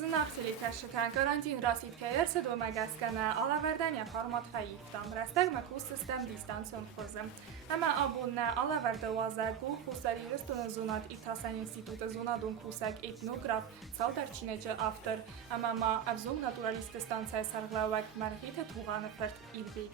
Znapsili testeken karantin rasitkejer se domageszkene alaverdenya format fejítam. Resztek meg 20 system distancon pozem. Ama abunne alaverde vazergu, husari röstönözunat ithasen institute zunadunk huszek etnograf, szaltercsinece after, ama ma abzung naturalist distancej sarglawek, mar hitet huvanefert ilvég.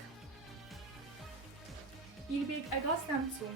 Ilvég egasztem cu.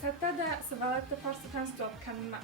Cettede szvalette farszatán zdobken ma.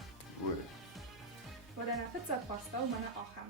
وأنا فتزة باستا ومنا آخم.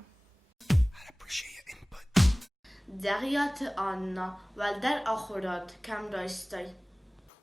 دقیقت آنها ولدر آخراد کم داشتی.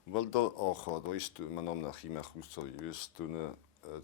ولدر آخراد داشت من آم نخیم خوستاریست دونه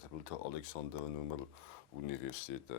تبلت الکساندر نومل universitet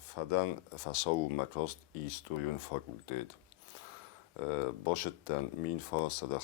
فدان فساو مکاست ایستوریون فاکولتید. باشد دن مین فرستاد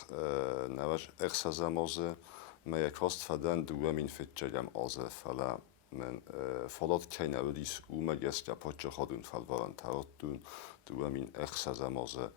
نوش اخسازمازه میکاست فدان دوامین فتجم آزه فلا من فلات کین اودیس اومگست یا پاچه خودون فلوارن تراتون دوامین اخسازمازه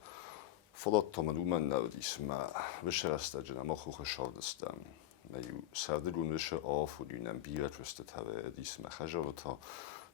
فلات تا من اومن نودیس ما وشرسته جنم آخو شاردستم میو سردگون وش آف و دینم بیرت وسته تره دیس مخجار تا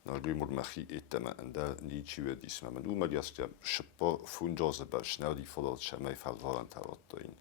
نرگوی مرمخی ایتم اندر نیچی و دیس من اومگست یا شپا فونجازه برش نودی فلات شمی فلوارن تراتون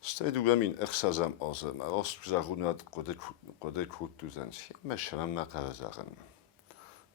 Stai دوامین اخسازم آزم راست زغونات قده کود دوزن مشرم مقرزغن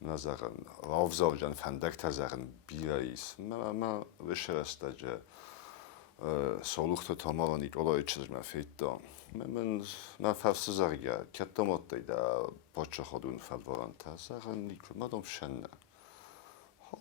نزغن رافزا جان فندک تزغن بیرایس ما وشرسته جه سالوخت تامارانی کلای چیز مفیدا من فرس زرگه کتامات دیده باچه خودون فلواران تزغن نیکل مادام شنه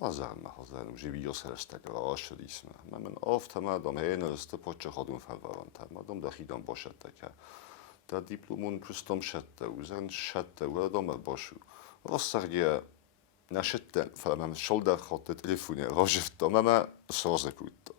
حاضر محاضرم جیبیو سرشتک را آشدیسم من آفت مردم هین است پاچه خودم فلواران تر مردم دخیدم باشد که در دیپلمون کستم شده و زن شده و دام باشو راست سرگی نشدن فلم شل در خاطر تلفنی راجفتم ما سازه کود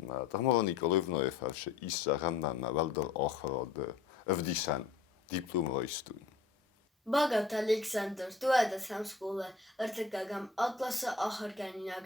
ما دامرانی کلوفنای فرش ایسترم من ولدر آخراده افدیسن دیپلم رایستون Багат Александр, туеда сам скуле, артекагам атласа ахарганинag.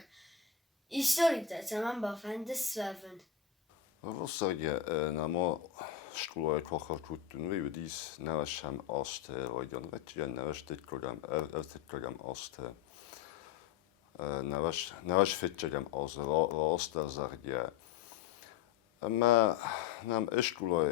Историте саман бафендес свевен. Wat zeg je, na школа кохар куттун ви дис навашам асте ойдан ветче наваш dit асте наваш фетчегам аз раста zeg اما نام اشکولا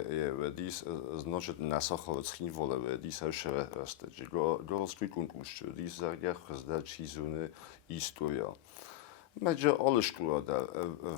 و دیس значит насаховать схинвола و دیس هاشه است گارسکی کنکوش دیس زرگه خزده چیزونه істория مجا آلشکولا در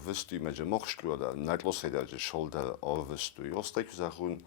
وستی مجا مخشکولا در نگلس هیدر جه شل در آوستوی راستای که زخون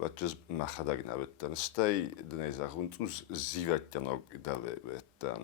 و جز مخدر نبودن ستی دنی زخون توز زیوت در ویدن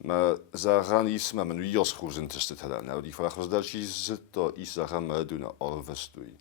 ما زاغان اسم من ویاس خوزن تست هدان. nou die vraag was dat je zit dat is zaagan maar doen alvestui.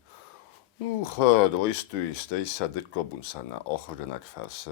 Nu ga de oistui steeds had ik kabun sana achtergenak vers.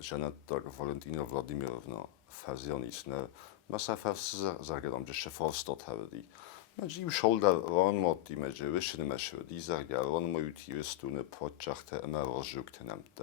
Janet Valentina Vladimirovna Fazianis ne. Maar sa vers zeggen dan de chef stad hebben die. Maar je zal daar aan wat die met je wisten met je die zeggen aan maar utiliseert toen een project en maar zoekt neemt.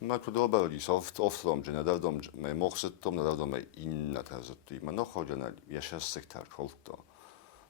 ما کدوم برای سافت افتادم جنده دام می مخصوصم ندادم می این نتازتی من نخواهیم یه سکتر کلتا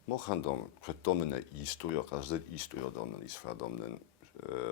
ما خندم کدوم نه ایستویا قصد ایستویا دام نه ایستفادام نه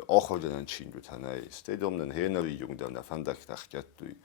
آخرین چین رو تنه استیدام نه هنری یون در نفندک تخت دوی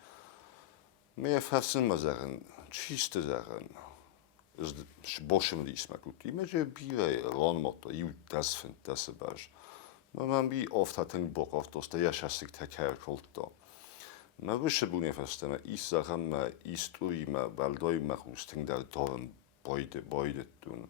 می فرسن مزارن چیست زارن از باشم دیس مکوتی میشه بیای ران مات یو دست فند دست باش من بی آفتاتن باقافت است یا شستک تکرار کلتا. من وش بونه فستم ایست زخم ما ایستوی ما بالدای مخوستن در دارم باید دون.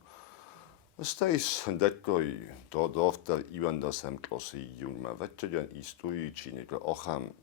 استایس هندکای دادافت در ایوان دستم کلاسی یون ما وقتی جن ایستوی چینی که آخام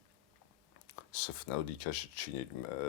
صف نودی کش چینی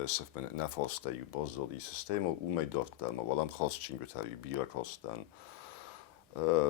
صف من نفاسته یو بازداری سیستم و اومد دافت در ما ولام خواست چین گتری بیا کاستن.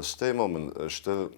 سیستم من اشتر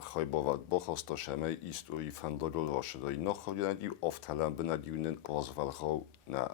خواهی باید بخواسته شما ایستوری فندگل راشدایی نخواهید یو افتالم بنادیونن آزوالخو نه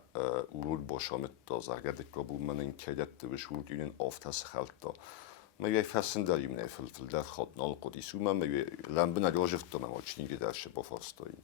اول باشامت دازرگرد کابو منن کلیت بشود یونن افتاس خالتا میگه فسن داریم نه فلفل در خود نال قدیسو من میگه لامبنا راجفت من وچنیگه درش بفرستایی.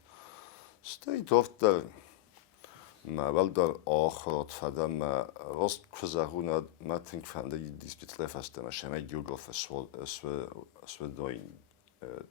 ستی دافت در ما wel der آخرات فدم ما راست کزارون ما تنگ فنده دیس بیتلف است ما شما گیوگراف سو دوین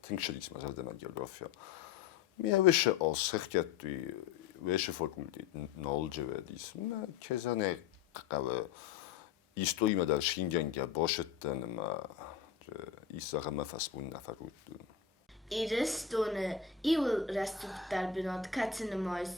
تنگ شدیس ما زده ما گیوگرافیا می وش آسخت توی وش فاکولتی نالجه و دیس ما کزانه قوه ایستوی ما در شینگنگ باشد ما ایستاق ما فسبون نفرود دون. Iristone, iul restruktar benot katsinamais.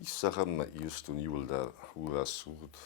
ایستاق ایستون یول در هورا سود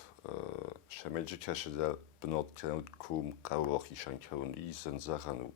شمجه کشه در بنات کنند کم قواخیشان کن ایزن زخنو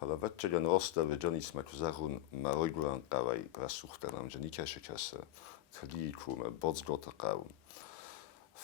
حالا وقتی جن راست و جن اسم کزارون مرای گران قوی رسوختنم جنی کشه کسه تلی کم بازگات قوم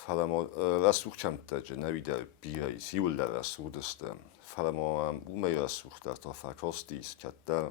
حالا ما رسوخ کمت جنوی در بیایی سیول در رسودستم حالا ما اومی رسوخ در تا فکاستیست که در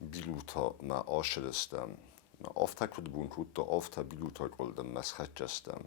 بیلوتا ما آشدستم ما آفتا کد بون کود تا آفتا بیلوتا گلدم مسخت جستم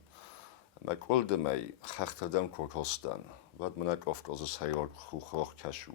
ما گلدم می خختردم کوکاستن واد منک آفت از سیار خوخاخ کشو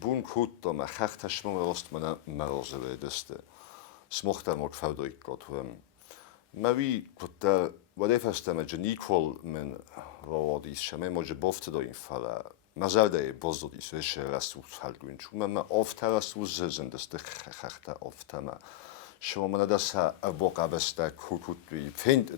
بون کود تا ما خختش ما راست من مرازه دسته سمختر مک فردای گاتوم ما وی کد در ولی فستم جنی کل من روادیس شما ما جبافت دا این فلا مزرده بازدادیس وش رسول هلگوین چون من آفتا رسول زندسته خخته آفتا ما شما من دست ابوق عبسته کوکوت بی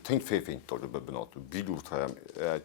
تنگ فیفین داره ببناتو بیلو تایم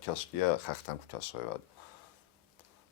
کسیه خختم کسای رد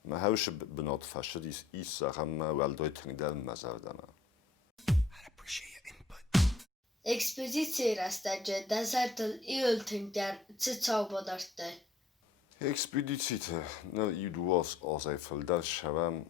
ما هاوش بنات فشدیس ایسا هم ولدای تنگ در مزرده ما Ekspeditsiya rastacı desertel iultingder tsitsaubadartte. Expeditie, nou, je doet als hij voldoet, schawam,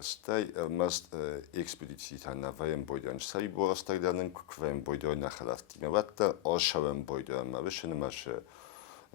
stai mast expeditie han navajem boydan. Stai boras tak danen kwem boydan nachalafti. Ma watta ashawem boydan. Ma wishene mashe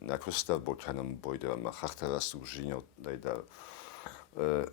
na kusta bokanem boydan. Ma khachtara sujinyo daidar.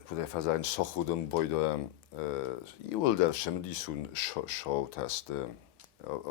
Kude fazain sochudem boydan. Iul der shemdisun show test.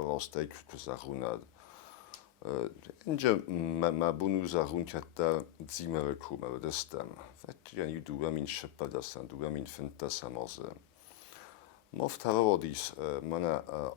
Rostai kuzarunad. اینجا ما بونوز آخون کتا زیمر کومه دستم. فکر دوام این شب دستم دوام این فنت دستم از مفترض وادیس من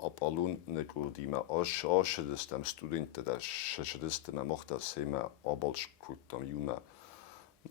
آپالون نکردی ما آش دستم استودنت در شش دستم مختار سیما آبالش کردم یوما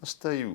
مستیو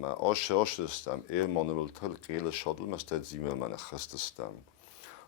ما آش دستم مانول تل قیل شادل مست زیمر من خستستم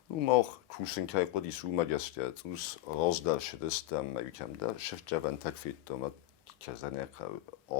Nu auch kusen kai qodi suma gastet us razdar shedestam maykam da shef javan takfittom at kazane qa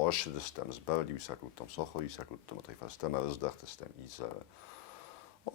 ashedestam zbaldi usakutom sokhoi usakutom trifastam razdartestam isa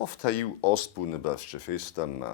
oftayu asbune bas shefestam ma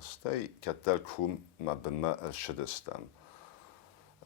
stay katal kum ma bema shedestam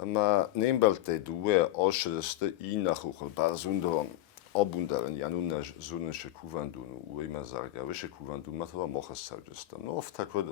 ama nembalte duwe ashedeste inakhul bazundron abundaren januna zunische kuvandun uema zarga wesche kuvandun matava mochas sargestam no oftakod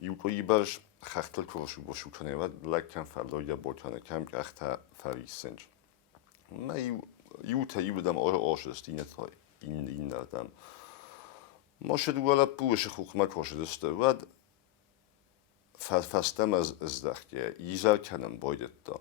yukoibash khachtel koshu boshu kaneva lakkan faldoya botane kam gachta farisenj ma yuta yudam oshest inetra in dadam moshed wala push khukma koshedeste vad fastam az zdachke izar kanam boydetta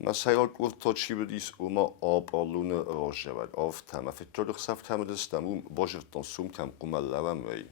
ما سیال گفت تا چی بدیس اوما آبالون راجع بود آفتم ما فکر داشت سفتم دستم اون باشه تا سوم کم قمل لبم وی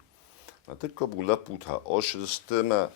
ما تک بولا بوده آش دستم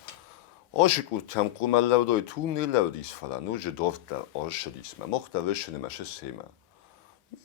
آش گفت کم قمل لب دای تو نیل لب دیس فلان نوج دافت در آش دیس ما مختلفش نمیشه سیما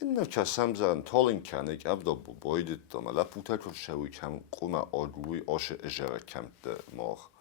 من کسم زن تالین کنه که ابدا باید دام لب بوده که شوی کم قم آگوی آش اجاره کم ماه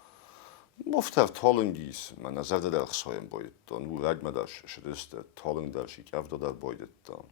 مفتر تالنگیس من نظر در خسایم باید دان و رگ مدرش شدست تالنگ در شیک افدا در باید دان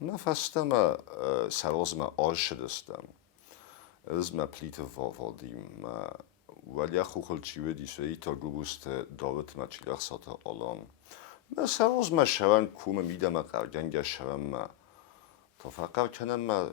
نفستم سراز ما آش شدستم از ما پلیت وادیم ولی خوخل چیوه دیسه ایتا گوست داوت ما چیلخ ساته آلان ما سراز ما شوان کوم میدم قرگنگ شوان ما تا فقر کنم ما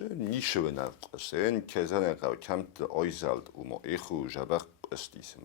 نیشه و نقصه این کزن اقر کمت آیزالد و ما ایخو جبق استیسم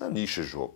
نه نیشه جو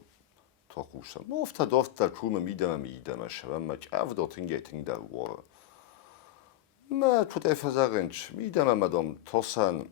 تا خوشم ما افتاد در کوم میدم شوم ما که افدا تنگ در واره ما تو افزارنچ میدم مدام تاسن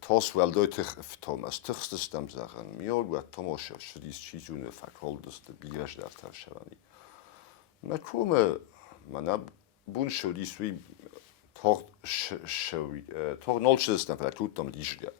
تاس ولدای تخفتم از تخستم زخن میاد و تماشا شدیس چیزونه فکر دست بیرش در تر شوانی ما کوم من بون شدیس وی تا نال شدستم فکر کودم لیشگه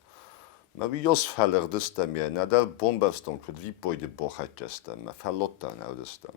Ma vi jos fallerdestem ja nadal bombastom kod vi boide bochagestem, ma fallotta naudestem.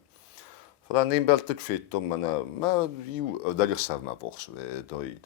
Fra neembeltek fetom ma ju dalir savma bochs doid.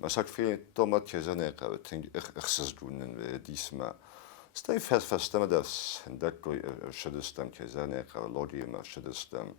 Ma sak fetom at kezane qavet ting ixsizgunen disma. Stai festem das hendakko shedestem kezane qav logi ma shedestem.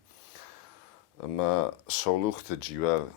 Ma soluchte jivar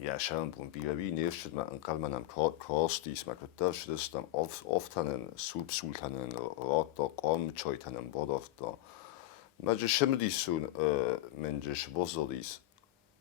ja, schauen, wie nächstes Mal an Kalmanam Korstis, ma köttas das dann oft hanen Subsultanen, Rata, Qamchoitanen, Bodofta. Ma je shemdisun, menjes bozodis.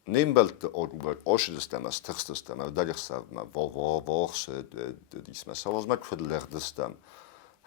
Nembelt orgubert, oshes dem as terstes dem, dagersav, ma vorse dis, ma savas ma kvedlerdes dem.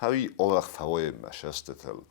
Havi orach fawe ma shestetel.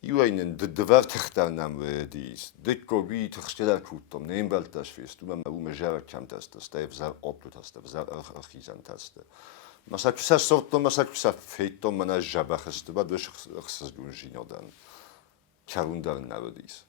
Iuainen de vertichtarnam dies. Dikko wie terstiller kutom, neembeltas fist, ma umejer kamteste, stev zel optutaste, zel archizantaste. Ma sa kusa sortom, ma sa kusa feitom, ma jabacheste, ba dus xsdun jinodan. Karundar navedis.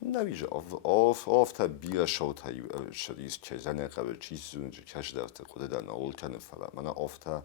Naviže, ofta bira šouta šadis čezane qavel čizun, že každavte qodedan olkane fala. Mana ofta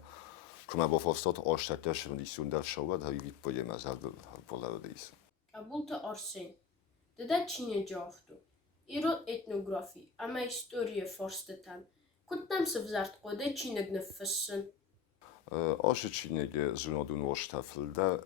kuma bofostot oştakta şimdi sundar şova da vit poyemaz aldı polavdis. Kabulta Arsen. Dede Çin'e cavaftu. İro etnografi ama historie forstetan. Kutnam sevzart qode Çin'e gnefessen. Oše Činege zunodun oštaflda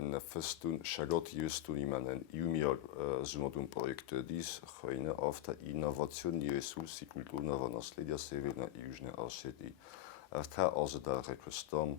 nefestun šagot justun imanen jumior zunodun projekte dis hojne ofta innovacioni resursi kulturного наследия Северной и Южной Осетии. Ta azda rekustom.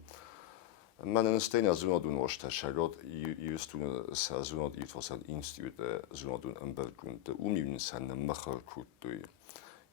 Man stejna zunodun ošta šagot justun sa zunod itvosan institute zunodun embergun de umivn san machar kutuj.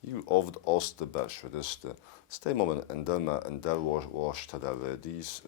Ju ovd oste bashvedeste. Stej moment endel ošta da vedis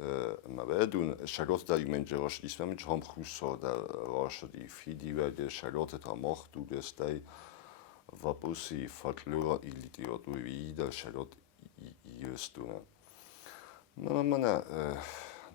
ma vedun šagot da jumenje oš dis mam jom khuso da oš di fidi vede šagot ta mochtu gestej vapusi folklore i literatur vida šagot justuna. Mana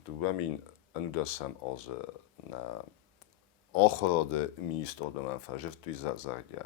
duamin andasam als na ochorde minister de man verjeftu zardia.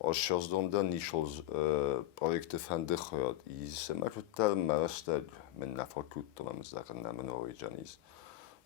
Als sjosdonda nishos projekte van de gehoord. Is makutal marstad men na fakultum am zagen na Norwegianis.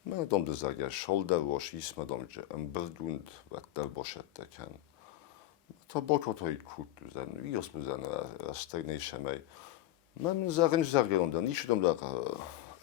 Ma dom de zardia shoulder wash is madam je een berdund wat dal boshette kan. Ta bokotoy kut zan wios muzan stagnation mai. Man zagen zargelonda nishdomda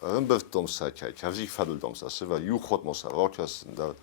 Umbertom sakay, kavzi fadldom sa seva yukhot mosa rokas da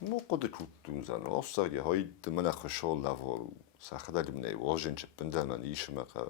moqod kutum zan ofsarge hoyd mana khshol lavo sakhdalimne ojenche pendaman ishma qa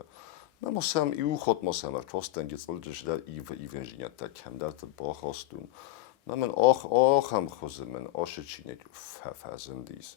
ma mosam yukhot mosam tostan gitsoldish da evenjinat da kamdat bokhostun ma man och ham khozemen oshechinek fazendis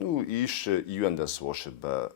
nu ish yuandas washe ba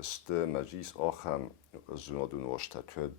ste magis och ham zunodun washtakud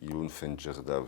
Iun fincher da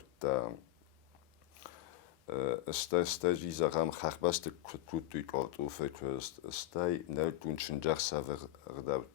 stai jizaram kharbast kutu kortu feköst stai nautun chinjar saver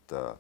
da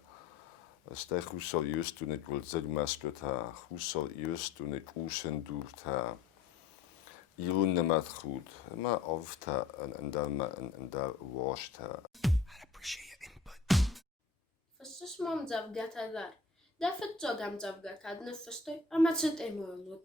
stai khusol justun et volzel maskota khusol justun et kusen durta Iun nemat khud ma ofta and da washta. Fesses mam zavgata dar. Dafet zogam zavgakad nefestoy ama cet emolud.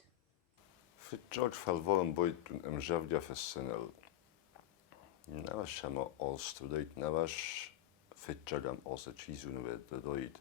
Fitjog falvoren boitun javdia fessenel. Navash shama olstudoit navash fitjagam olsa chizunu vedoit.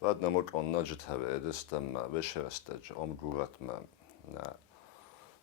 Vad namot onnajet have edestam vesherestaj omguratma na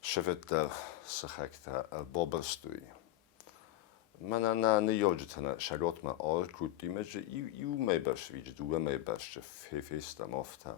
shevetta sakhakta boberstui. Mana na nejodjitana shagotma all kutti meje you may bash vij du may bash fefesta mofta.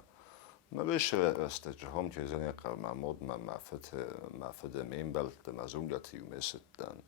Ma vesherestaj hom kezane qalma mod ma mafete membelt ma zungati mesetan.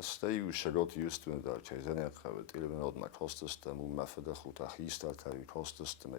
Stay you shagot used to da kezane qavet elevenod ma kostastam mafede khuta khista ta kostastam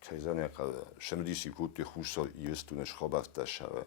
kezane qavet shemdisi kutti khuso used to shkhabafta shave.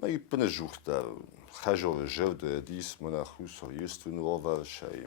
Ma ypne juchta khajov jevde dis monachus justun over shay.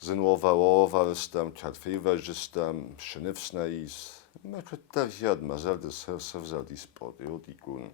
Zinova stam katfevajestam shnevsnais. Ma kutaviad mazal de sevza dis podiotikun.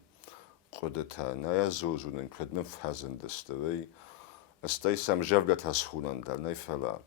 Qodeta nayazozunen krednef hazendestevei. Stay sam jevgat has khunan da nefala.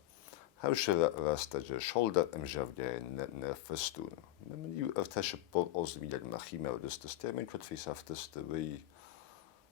هاوشه راستجه شولدر امجافگه نفستون من یو ارتش بر ازمیل مخیم ودستست من کد فی سفتست وی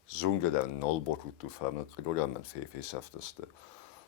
زونگه در نال بکوت تو فرم قدر من فی سفتست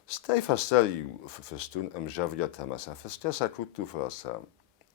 ستای فستر یو فستون امجافگه تماسا فستر سکوت تو فرسام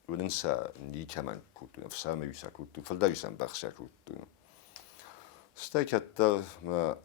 وننسى نيكا من كوتو نفسام يسا كوتو فلدايسان بخشا كوتو ستای كتر ما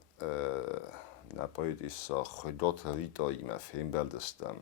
نباید ایسا خودات ریتایی ما فیم بلدستم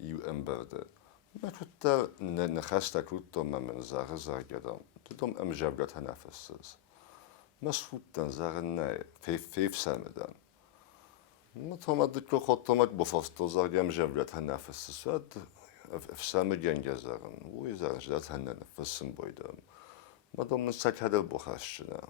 یو امبرده ما کتر نخسته کتر ما من زاره زرگدم دادم امجابگت هنفسز ما سفوتن زاره نه فیف سرمدن ما تامد که خود تامد بفاست زرگی امجابگت هنفسز ود افسامه جنگ زرن وی زرن جدت هنفسم بایدم ما دام من سکه بخشنه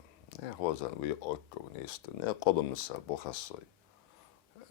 نه هوازن وی آکو نیست نه قدم مثل بخشای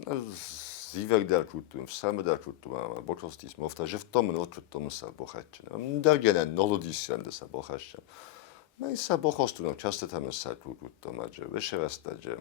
نه زیوک در کتیم سام در کتیم اما بکرستیس مفت جفت من آکو مثل بخشنه من در گنه نلودیسیان دست بخشن من این بخشتونم کست هم مثل کتیم اجه وشه وستجه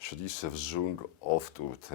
شدی سفزونگ آفتوت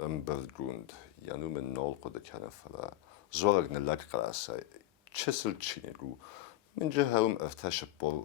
امبرگوند یعنی من نال قد کنه فلا زورگ نلک قلاسای چسل چینگو منجه هم افتش بال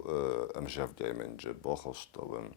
امجافگه منجه باخستم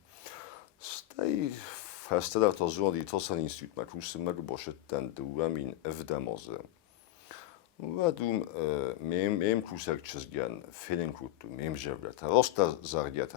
ستای فسته در تازون دی تاسن اینستیت مکوس مگو باشد دن دوام این افدمازه و دوم میم کوسک چزگن فیلن کوتو میم جافگه راست زرگه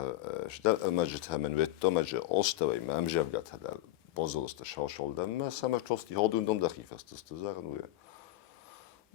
شدر امجت همن ویت امجه آستوی میم جافگه در بازرست شاشالدن ما سمر توستی هادون دم دخیف است زرن وی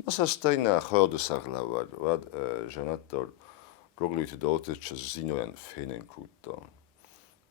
مثلا ستای خیاد سرلواد و جنات دار گوگلیت داوت چه زینوین فینن کوتا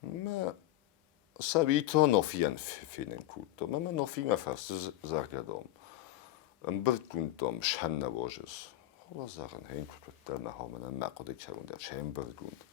ما سبیتا نافیان فینن کوتا ما نافی مفرست زرگدام امبرد گوندم شن نواجز خلا زرن هین کوتا نهامن مقاده کرون در چه امبرد گوند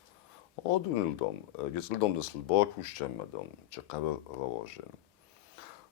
آدونلدم گزلدم دستل باکوش جمدم چه قبل رواجن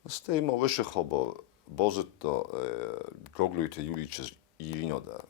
ستای ما وش خبر بازت دا گوگلیت یوری چه ایرینا در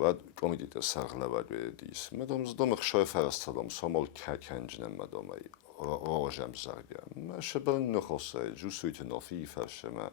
و کمیدیت سرلواد دیس مدام زدم خشای فرستادم سامال ککنجنم مدام ای راجم زرگم ما شبل نخواسته جوسویت نافی فرشه ما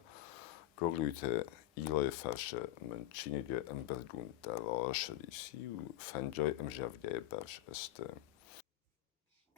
گوگلیت ایرای فرشه من چینگه امبرگون در راش دیسی و فنجای امجافگه برش است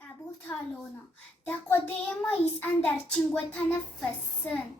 قبول تالونا دقوده مایس اندر چینگو تنفسن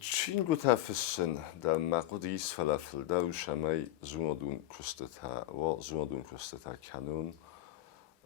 چینگو تفسن در مقدیس فلافل در و شمای زونادون کستتا و زونادون کستتا کنون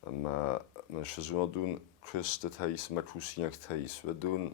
ما منش زونادون کستتایس مکوسینک تایس و دون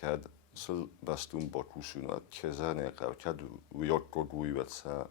کد سل بستون با کوسونات که زنه قرار کد و یک گوی وطسا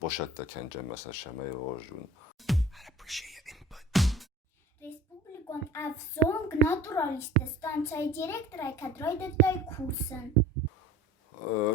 باشد تا کنجم مثل شمای واجون Respublikon avzong naturaliste stanței directrai cadroi de tăi kursen.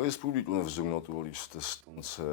Republikon avzong naturaliste stance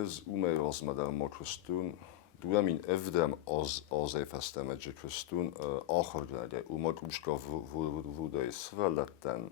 ez umej rozmadar mokrostun duamin evdem az efestem egy köztun achorgláge umakruska vudai szvelletten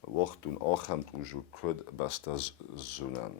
wachtun achemt uzsuk köd bestaz zunan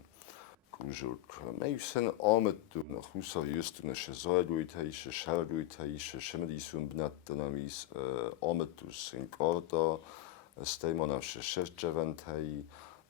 kuzsuk melyüsen amettun húszav jöstun se zajgójtáise sárgójtáise semediszun bnettenamis amettus karta stej manam se sescseventai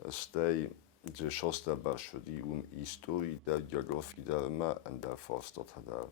stej gdzie szósta bársadí histórii der geografii der ma en der fastat der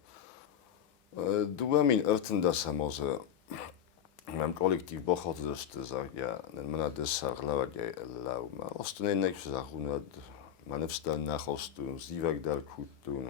duamin örten das hamoze mem kollektív bachatodöste zagja nen mana dessar levegje lau ma ostun ennek zahunad ma nevstel nachostun zivek der kuttun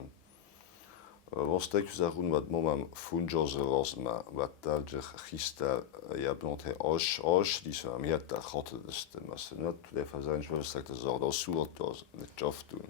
Vostek zahun vad momam funjoze rozma vad dalgech gister jabnote osh die so am jetta hotedeste mas not de fazanj vostek de zorda suotos net joftun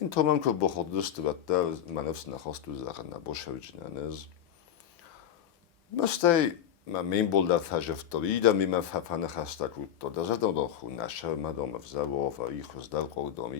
in tomam ko bochodeste vad dal manevs nachostu zachen na boshevjnanes mastay ma membol dat hajeftori da mi ma fafane khasta kutto da zadam do khun nasha madam vzavo va ikhos dal qodam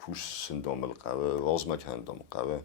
kusin dom el qawe rozma kandam qawe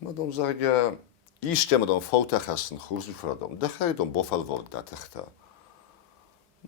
madam zagja iście madam fauta khasten khusu fradam da khaydam bofal vod da takhta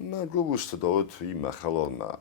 ma gogust dot i ma khalorma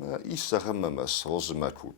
ما ایستخم ما ساز مکود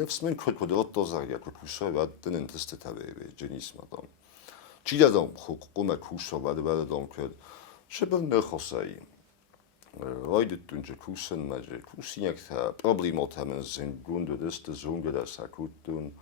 نفس من کل کدرات دازرگه که کوشای بعد دن انتست تبعیه جنیس مدام چی دادم حقوق مکوشا بعد دام کرد شبه نخواستایی Rajdettun je kussen, maar je kusinek ta probleemot hebben zijn gunde dus de zonge dat sa goed doen.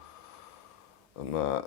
Maar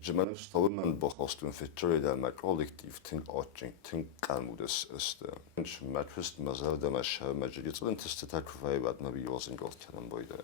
je manus tolman bochostun fitjore da ma collectief tink otching tink kalmudes ist. Mensch matrist mazel da mash ma je gets inteste takvay wat ma bi was in got kanan boyda.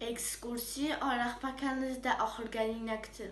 Ekskursiye araqpakanızda ahırganinakti.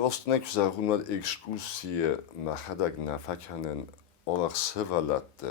Was nek za hunat exkursie ma hadag na fakanen olach sevalat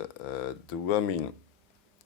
duamin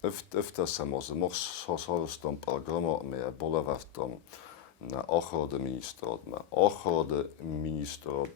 öfter samos moch sosostom programo me bolavaftom na ochorde minister ma ochorde minister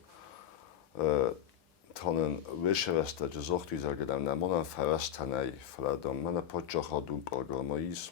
tannen wischerester gezocht wie gedam na monan farastanei fladom mana pochochodum programois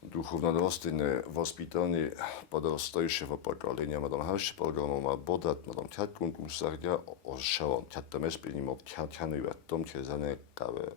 Духовна ростина възпитание подрастающего поколения, мадам хаш программа ма бодат, мадам тяткун гусарга ошаван, тяттамеш бинимо тяткану ваттом кезане каве.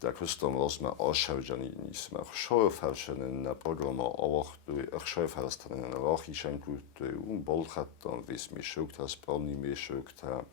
Дакустом росма ошавжани нисма. Шоу фаршанен на программа авахту, шоу фарстанен на рахишан куту, болхаттан висми шукта, спални ми шукта,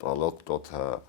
балоттота.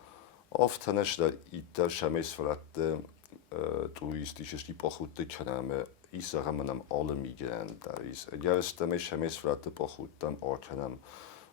Oft hannes da ita shames verlatte toeristische stiepelgoed kaname Israël am alle migrant daar is. Juist daarmee shames verlatte pochutam orkanam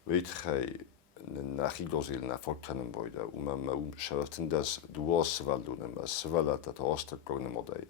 weet gij nachidosil na forkanam boyda umam sharaftin das duos valdunem as valat dat osterkonem modai.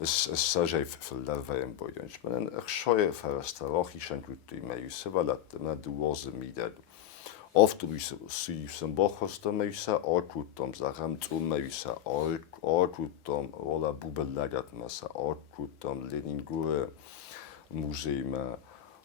Es sajay verlarvaim boyda. Ich meine shoye farasta rochishan kutu me valat na duos midad. Avtobüse süsen bochosta meusa arkutom zaham tun meusa arkutom vola bubelagat masa arkutom Leningure muzeuma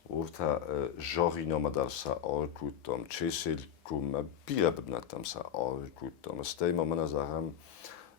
orta jorino madarsa arkutom chesel kum bira bebnatam sa arkutom stema mana zaham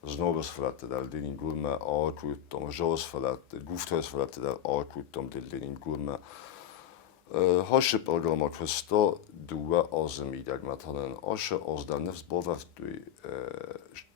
znobes verlatte dal Leningurma arkutom jos verlatte guftes verlatte dal arkutom de Leningurma Hasje programma Christo dua azemidag matanen asje as der nefs bovaf du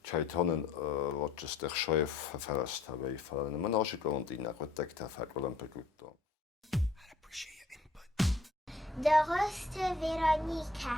kaitanen wat der schef verfäst habe fallen man asje garantina gedeckt ha Olympico. درست ورونیکا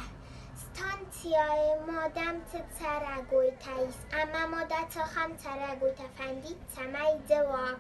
ستانسیای مادم تسرگوی تایس اما مادت خم ترگوی تفندید سمای دوا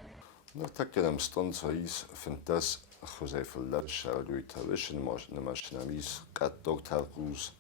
Takkenem stanzais fantas José Fellach Luitavision Machinamis Kat Doktarus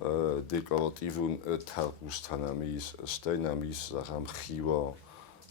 Dekorativun Tarus Tanamis Steinamis Saham Chiwa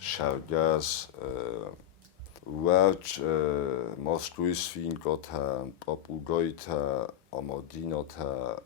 Chargas Wach Masluisfin Gotha Papugoita Amadinota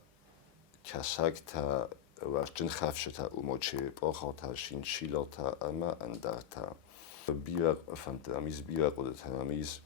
Kasakta Wachin Khafshata Umoche Bochota Shinchilota Ama Andata Bira Fantamis Bira oder Tanamis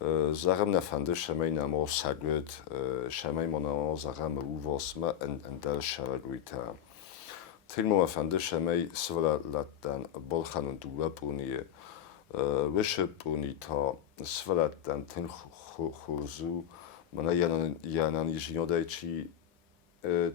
Zaram na fande shamay namo sagut shamay monamo zaram uvosma en dal sharaguita. Tilmo fande shamay svala latan bolkhan und duapuni wishe punita svala tan ten khuzu mana yanan yjodaichi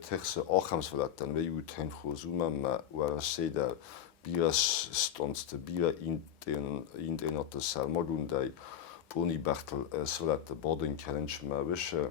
texse ochams svala tan ve ten khuzu ma wa seda biras stonste bira in den ot salmodundai Puni Bartel Solat Boarding Challenge ma wische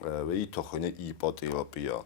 wei tochone ipoterapia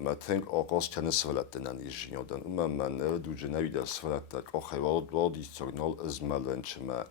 ma think august tennis solat den an igio dan man du genaida solat och world body signal is malenche ma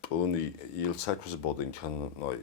Puni il sacres boarding kan noi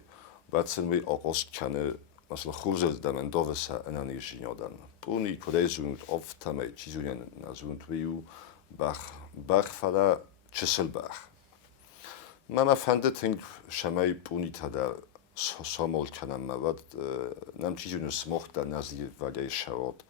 watsen we august channel was lo khuzel dan en dovesa an igio dan Puni kollegium of tamay chisunen na zunt wiu bach fala Cheselbach Mama fandet think shamay punita da somol kanam mavad nam chizun smocht da nazi vagay shawot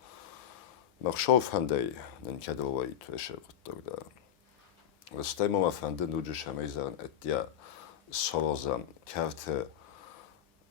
mach shof handay nen kadoway tweshet da Stemo ma fande nude shamay zan etia solozam karte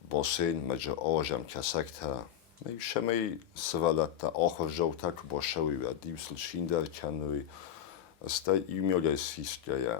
bosen maja ojam kasakta me shamay svalata ochor jowtak boshawi va divsel shindar kanui sta imioga siskaya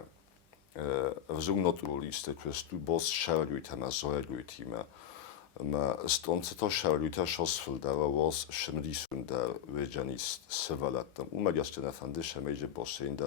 Verzoek naturaliste, tu bos šarguit na zoerguitima. Ma stonce to šarguita šosfel da was šemrisun da vejanist sevalat. Umagaste na fande šemeje bosen da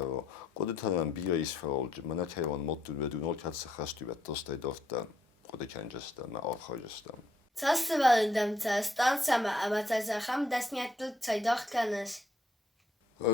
kodetan an bira is verolge. Man hat ja motu vedu nol kat se hastu vet to stay dofta. Kodekan jesta ma archojesta. Цасывалдам цастанцама, aber цасахам даснятл цайдах канас.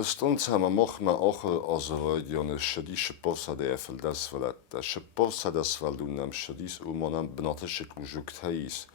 Стонцама мохма охр азавайдяны шадише повсаде ефел дас валатта. Шповсада свалдунам шадис умонам бнатеше кужуктаис.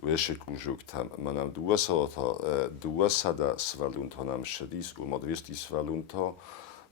Веше кужуктам. Манам дуасада свалунтанам шадис умадвести свалунта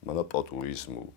мана по туризму.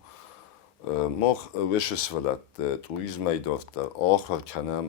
Мох веше свалат туризма идофта. Ахр канам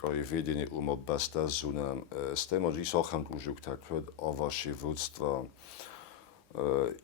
кайведени умабаста зунам. Стемаджи сахам кужукта код авашивудства.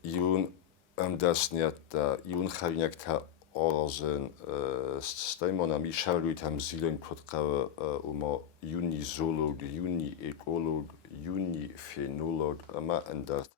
Iun amdasniata, iun chavniakta orazen, staimona mi charluitam zilen kotkawe juni zoolog, juni ekolog, juni fenolog, ama endat.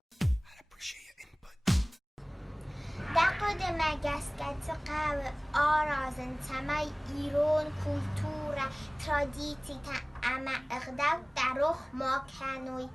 دقد مگسکت قو آرازن تمای ایرون کلتورا ترادیتی تا اما اغدو دروخ ما کنوی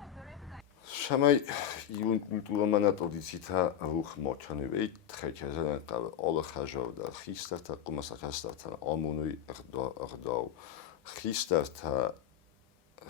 Shamai iun kultura mana tradicita ruch mokanu veit trekazan qav alle khajovda khistata qumasakastata amunui erdau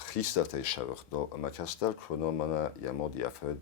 khistata shavda makastar kono mana yamod yafed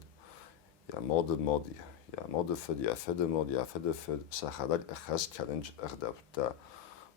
yamod fed yafed sahadak khas challenge erdavda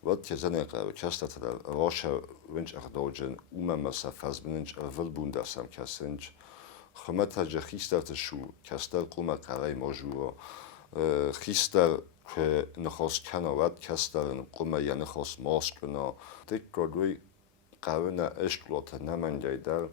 wat kazan qav kastata rosha winch erdaujen umama fazbench velbunda sam kasench خمتاج خیستر تشو کستر قوم قرای ماجورا خیستر که نخواست کنارد کستر قوم یا نخواست ماست کنا تک کردوی قرن اشکلات نمنگی در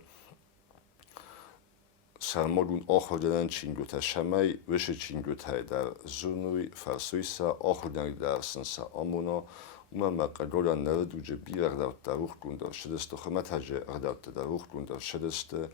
سرمالون آخر دادن چینگوتا شمای وشه چینگوتای در زونوی فرسویسا آخر دادن در سنسا آمونا اومه مقدارن نردوجه بیر اغداد در روح گوندر شدسته خمتاج اغداد در روح گوندر شدسته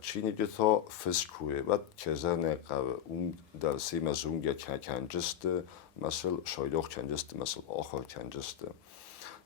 چینی تا فسکوی بعد کزنه قو در سیم زونگه کنجسته مثل شایداخ کنجسته مثل آخر کنجسته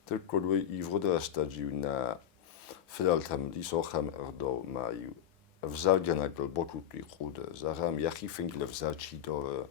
در کلوی ایورو در استاجیو نه فلالتم دیس آخم اردو مایو افزار گنگل باکوتی خوده زغم یخی فنگل افزار چی داره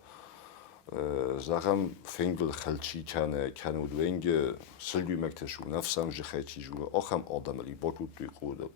زغم فنگل خلچی کنه دوینگه سلگوی مکتشو نفسم جخیتی جو آخم آدملی باکوتی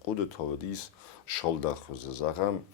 خوده تا دیس شالدار خوزه زغم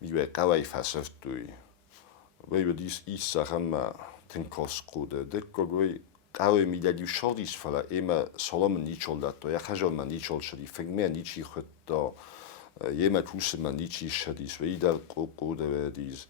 میوه قوی فسفت دوی وی بدیس ایس زغم تنکاس خوده دکگوی قوی میدلیو شادیس فلا ایمه سالام نیچال داد یا خجال من نیچال شدی فنگمه نیچی خود دا یه کوس من نیچی شدیس و ای در خوده و دیز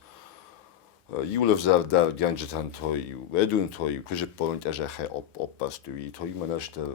یولف زر در گنجتن تاییو بدون تاییو کجا پارنت اجا خی آب بستوی تاییو منش در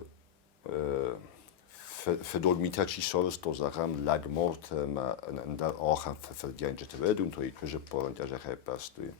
فدور میتچی سالس تو زغم لگمارت ما در آخر فدگنجت بدون تاییو کجا پارنت اجا خی بستوی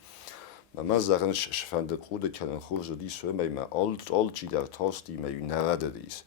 من زغن شفنده خوده کنن خوز دیس و ما آلچی در تاستی ما یو نرده دیس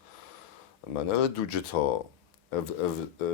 من دوجه تا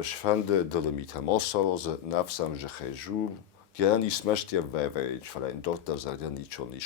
شفنده دلمیتم آساز نفسم جخی جور گران اسمشتی ویج فلان دort در زردن نیچول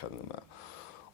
کنم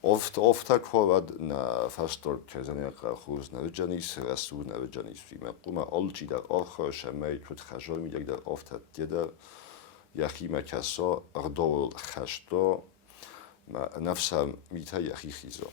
oft akkurat na fastor kezania khuz na janis rasu na janis fima quma alchi dar akha shamay kut khajal mi dar oft tida yahi makasa ardol khashto ma nafsa mita yahi khizo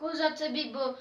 Коза тебе бо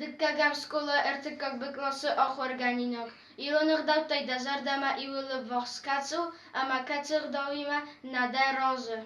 диккагам скола эртекак бекласы ахорганинок. Илонер даутай да зардама илы вахскацу, ама кацер дауима на дарозы.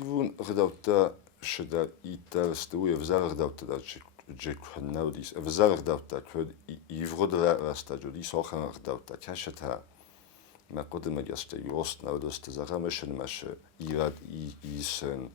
Iwun redauta sheda itar stoe vzar redauta da je knaudis vzar redauta kod ivrodra rasta jodi sochan redauta kashata ma qodem gaste yost naudost zarameshen mash irad isen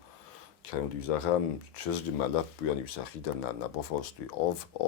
kan du zaram tschüss du malap buani usachida na bofost du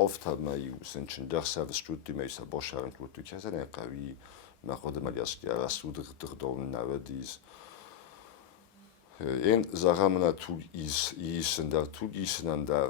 oft hat ma you senchen der service stut du meisa bosharen tut du kasane qawi ma qodem gaste rasud redon naudis En zaramna tug isen der tug isen an der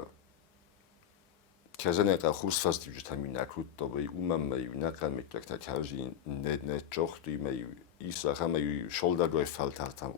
kazane ka khus fast ju tamina kut to be umam me unakan mit tak tajin net jochti me isarama ju shoulder go faltartam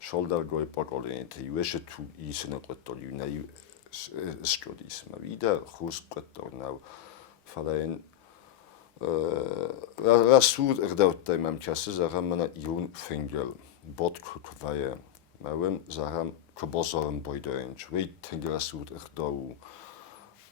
shoulder go potolin te yeshe tu isen qotol ju na ju skrodis ma wieder khus qotol na falain rasud erdot imam kasse zaramna yun fengel bot kvaye Mawem zaham kobosarem boydoench. Weit tengrasud erdau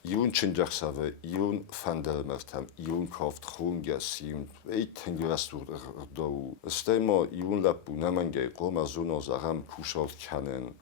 Iun Chinjaxave, Iun Fandelmertam, Iun Koft Hungasim, Eitingrastur do. Stemo Iun Lapu Namange, Roma Zuno Zaram Kushov Canon,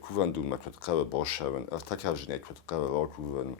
Kuvandun Makut Kava Boshaven, Artakajne Kut Kava Rokuven,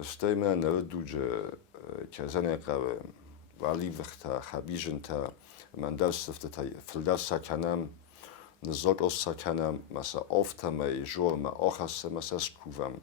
Stema Nerduge, Kazane Kave, Valivachta, Habijenta, Mandalsafta, Fildarsa Kanam, Zotos Sakanam, Massa Oftame, Jorma, Ochas, Massas Kuvam.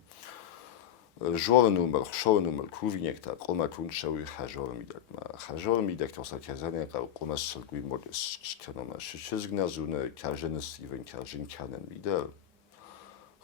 ჟორნუმელ შორნუმელ ქუვინექტა ყომა თუნშევი ხაჟორ მიდაკ მა ხაჟორ მიდაკ თოსა ქეზანე ყავ ყომას სლგვი მოდეს ჩქენომა შეშეზგნაზუნე ქაჟენეს ივენ ქაჟინ ქანენ მიდა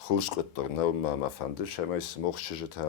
ხუსყეთორ ნამა მაფანდე შემაის მოხშეჟეთა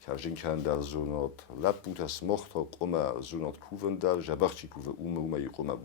ქაჟინ ქანდალ ზუნოთ ლაპუტას მოხთო ყომა ზუნოთ ქუვენდალ ჟაბახჩი ქუვე უმა იყომა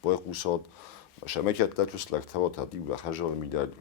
ბოეყუსოთ შემეკეთ დათუს ლაქთავოთ ადი ხაჟორ მიდაკ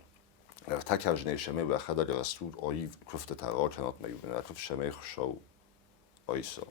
Takajne sheme ve khada de rastud oiv kufte tarot kanot me yuben atuf sheme show oiso.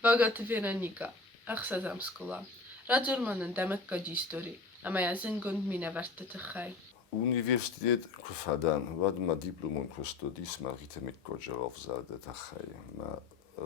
Bogata Veronika, achsazam skola. Radzurmanen demek gadi istori, ama yazın gund mine verte tchai. Universitet kufadan vad ma diplomon kustodis marite mit Kojarov zade tchai. Ma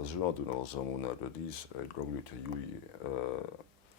zunadun ozamuna dodis gomute yui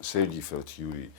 selifert yui.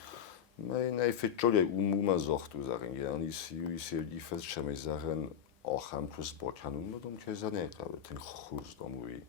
Nein, ich finde schon, sagt du sagen, ja, ich finde schon sagen, auch am Kussbord kann und Käsane, aber den Kuss da muy.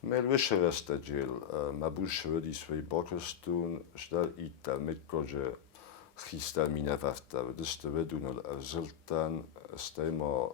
Mel wische resta gel, ma busch würde ich bei Bokostun, stell ich da mit Koje, Christa mina vafta, das der wird und Sultan, stema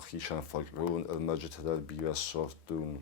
Christian Falkron, Majestad Bia Sortun.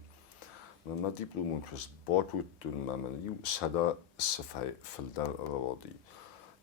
ما دیپلمون کس باکوتون من یو صدا صفای فلدر روادی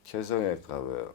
که زنی قوه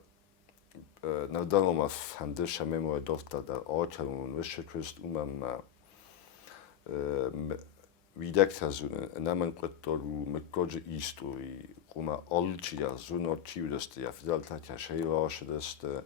ندارم ما فنده شمی ما دفته در آکرمون وشه کست ما ویدک تزونه نمن قطارو مکاج ایستوری قوما آلچی یزون آرچی ودسته یفدال تا کشهی راش دسته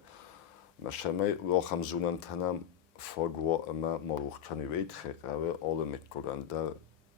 ما شمی راخم زونن تنم فاگوا اما مروخ کنی وید خیقه آل مکران در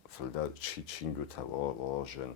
فلدر چینگو تواجن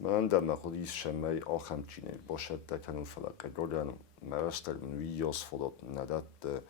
من در مقالی شمی آخم چینه باشد در کنون فلقه گردن مرستر من ویاس فلات نداد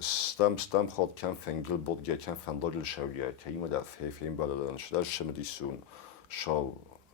ستم خود کم فنگل بود گه کم فندال شویه که ایما در فیم بلدن شده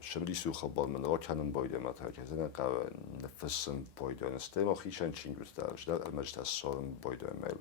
شمدیسو خبال من را کنم بایده مطرح که زنه قوه نفسم بایده نسته ما خیشن چینگو در شده المجد از سارم بایده میل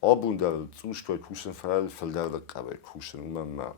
آبون در زوشتای کوسن فلدر قوه کوسن ما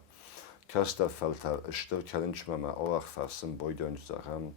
کاستر فلتر اشتر کلنچ ما آرخ فرسن بایدانج زغم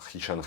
خیشن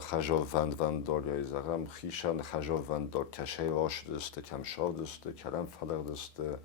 خجاوند داره زغم خیشن خجاوند دار کشه راش دسته کم شاو دسته کلم فلر دسته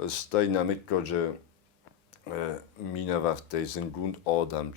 استای نمیک گاجه مینه وقت دیزن گوند آدم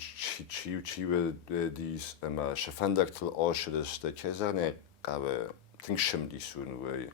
چی و دیز اما شفندکتل آش دسته که زرنه قوه تنگ دیسون وی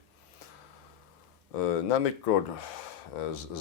نمیک گاجه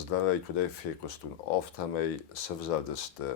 zdarej tutaj fiekostun oftamej sevzadeste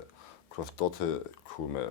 kroftote kume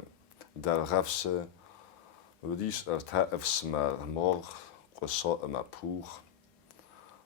dar rafse ودیس ارتا افسمر مار قصا اما پوخ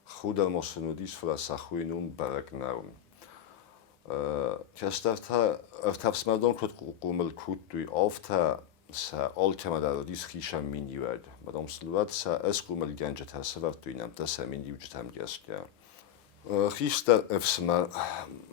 خود المسنودیس فلا سخوینون برگناون کسترتا ارتافسمر دون کد قومل کود دوی آفتا سا آل کما در دیس خیشم مینیورد مدام سلوات سا از قومل گنجه تسورد دوینم تسا مینیوجت هم گسکه خیستا افسمر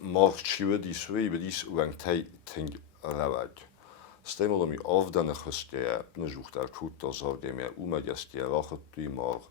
مار چیوه دیسوی به دیس اورنگتای تنگ رواد Stemolomi avdane chustia, bezoek daar goed als zorgen meer umagastia rachet die maar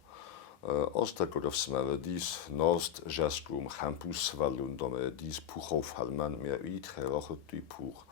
als dat goed of smere dies naast jaskum campus valun dome dies puchhof halman meer uit gerachet die puch.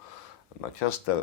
Maar kaster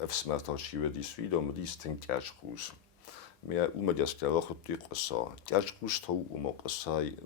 efsmert als je dies wieder om dies ten kashkus. Meer umagastia rachet die qasa. Kashkus to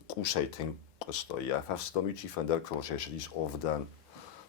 qusai ten qasta. Ja, fast damit van der krocheshe dies avdan.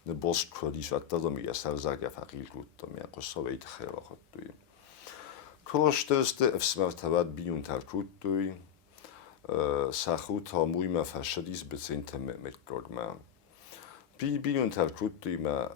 Ne bost kurdis wat dat mi as zag afaqil gut mi qosso veit khira khotui koshtoste efsmart havad biun tarkut tui sakhut ha muy ma fashadis bezente met godma biun tarkut tui ma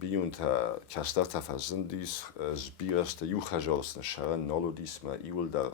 biun ta kastarta fazendis zbiraste yu khajos na sharan nolodis ma iul da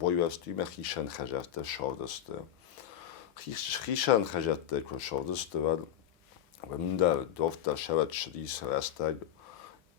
boyasti ma khishan khajarta shordaste khishan khajarta ko shordaste vad و من در دفت در شود شدیس رستگ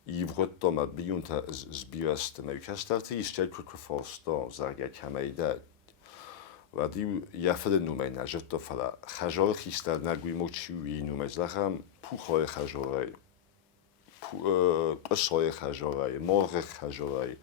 ivret ma biunta zbireste me kastarti istelku forsta zarga kamejda و دیو یافده نومی نجات تا فلا خجار خیستر نگوی موچیوی نومی زخم پوخای خجارای قصای خجارای مرغ خجارای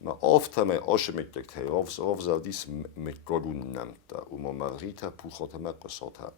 ما آفتمه آش مکتک تی آف زدیس مکگون نمتا و ما مریتا پوخاتا ما قصاتا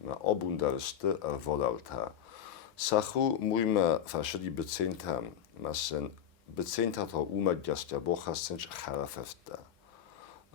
ما آبون درسته والالتا سخو مویم فرشدی بتسینتم مثلا بتسینتا تا اومد گستیا با خستنج خراففته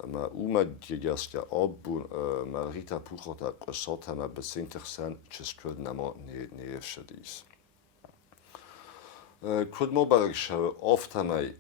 ما اومد گستیا آبون مریتا پوخاتا قصاتا ما بتسینتخسن چسکرد نما نیفشدیس کد ما برگشتر آفتمه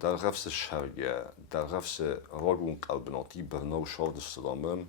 در رفس شرگه در رفس راگون قلبناتی برناو شارد سلامم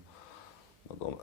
مدام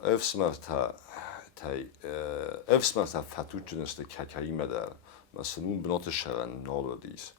افسمرتا فتوت جنسته ککایی مدر مثلا اون بنات شرن نال دیس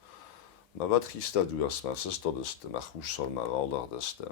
ما بعد خیسته دو افسمرسس دادسته ما خوش سال مرالر دسته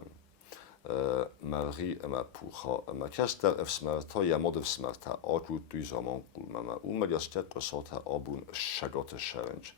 مرغی اما پوخا اما کس در افسمرتا یماد افسمرتا آکود دوی زمان قول ما اون مگسته قصاتا آبون شگات شرنج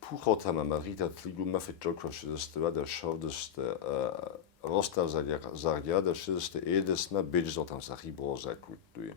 پوخاتا ما مرغیتا تلیگو مفت جاکر شدسته و در شاردسته راست در زرگیه در شدسته ایدست ما بجزاتم سخی بازه کود دوی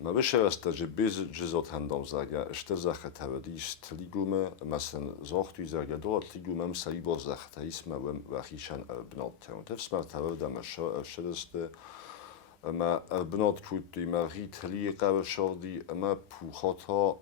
ما بشه رسته جه بیز جزات هندام زرگیه اشتر زخه تودیش تلیگومه مثلا زاختوی زرگیه دو تلیگومه سری باز زخه تاییس ما وخیشن اربنات تاون تفس ما تورده ما شدسته ما اربنات کود دوی مرغی تلی قبر شاردی اما پوخاتا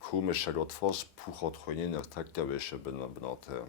کوم شگات فاس پوخات خوینه نرتک دوشه بناته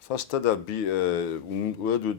فاستا در بی اون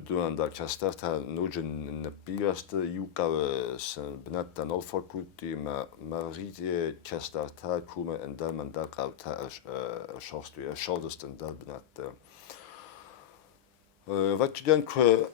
دوان در کستر تا نوجن نبیرست یوکا سن بنات در نالفا کودی ما مرید کستر تا کوم اندر من در قوتا شاستوی شادست اندر بنات وقتی دیدن که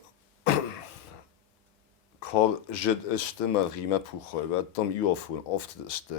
کار جد است مریم پوخای و دام یوافون افت است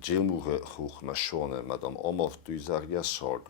جلموره خوخ مشونه مدام آمرد دوی زرگه سال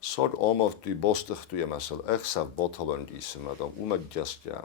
سال آمرد دوی باستخ دوی مثلا اخسر باتالان دیسه مدام اومد گستیا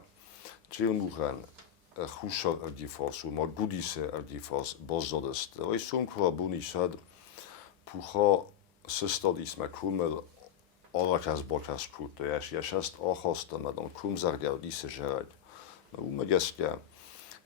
جلمورن خوشار اردیفاس و ما گودیسه اردیفاس باز دادست وی سون کرا بونی شد پوخا سستادیس مکومل آرک از باکس کود یش است آخاسته مدام کوم زرگه دیسه جرد اومد گستیا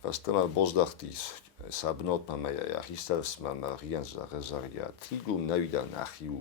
فاستما بازداختیس سابنات ما یا هیسترس ما مریم زرگه تیگوم نویدر نخیو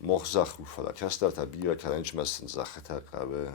مخزخو فلا کستر تبیره کرنج مستن زخته قبه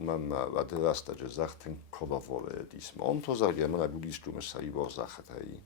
من و درست در زختن کلاواره دیس ما تو زرگه من گودیس دوم سری باز زخته ای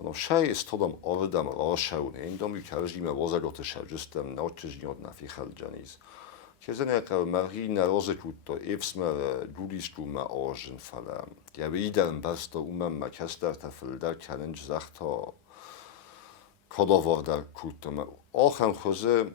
منم شای استادم آردم راشونه این دامی کرجی ما بازگات شجستم ناچجیات نفی خلجانیز که زنه قبل مرغی نراز کود تا افسمر گودیس دوم آژن فلم یا به ایدرم بستا اومم مکس در تفل در کرنج زختا کلاوار در کود ما آخر خوزه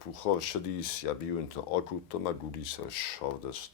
پوخا شدیس یا بیون تا آکود ما گودیس شاردست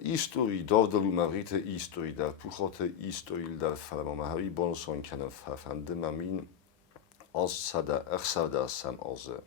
ایستوری داردلو مرغیت ایستوری در پوخات ایستوری در فلم ما هایی بانسان کنه فرفنده ممین از صدا اخسر در سم آزه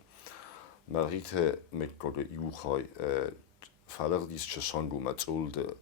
مرغیت مکگل یوخای فرق دیس چه سانگو مطولد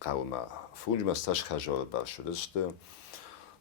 قومه فونج مستش خجار برشدسته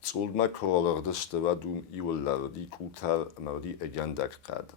زولد ما کرالاردسته و دوم ایول لردی کوتر مردی اگندک قد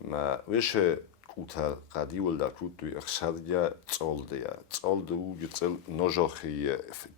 ما وشه کوتر قدی ول در کود دوی اخسردیا زالده او گتل نجاخی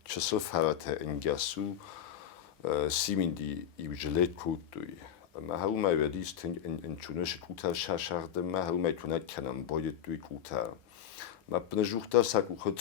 چسل فرات انگسو سیمین دی ایوجلت کود دوی ما هاو ما ودیس تنگ انچونش کوتر شاشرده ما هاو ما کنه کنم باید دوی کوتر ما بنجوختر سکو خود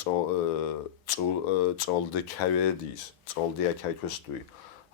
زالده کویدیس زالده یکی کستوی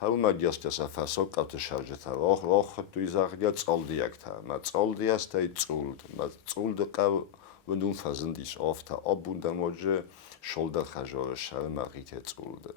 هاو ما گیست جسا فساد قطع شرجه تر راخ دوی زرگه زالده یک تر ما زالده است ای زولد ما زولده قو و نون فزندیش آفتا آب بوندن واجه شلده خجار شر مغیت زولده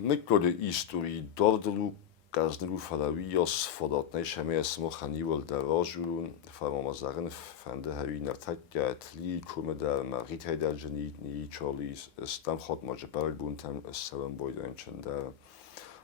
مکگل ایستوری داردلو قزنگو فلاویاس فدات نیشمه اسمو خنیول در راجون فرمامازدارن فنده هوی نرتک گتلی کومه در مغیت های در جنید نی چالیز استم خود ماجبرگ بونتم استرم بایدن چندر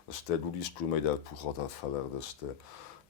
استگودیس کومه در پوخات فلر دسته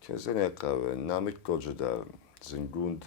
که زنه قوه نمک گاجه در زنگوند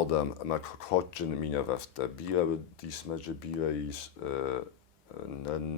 Adam ma krochen mina vafta bira dis maje bira is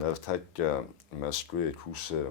nertakka maskue kuse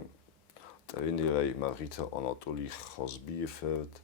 Darinirei Marita Anatoli Chosbiefeld,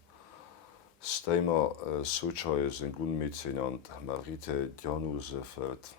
Steimer Sochoy sind Gunmetzinant Marite Janusefeld,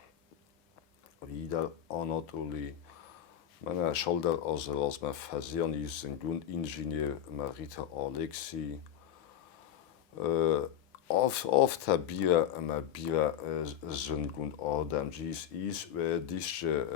Wieder Anatoli, meine Schalder als ma Fasianis sind Guningenieur Marita Alexi, oft ha Bira ma Bira sind Gun Adam Gis is, dische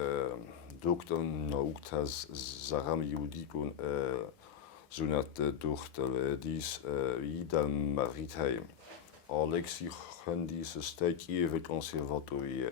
Doktor Nauktas Saram Judikun Sunat Dochter dies Ida Maritei Alexi Hendis Steak Ewe Konservatorie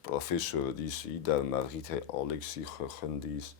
Professor dies Ida Maritei Alexi Hendis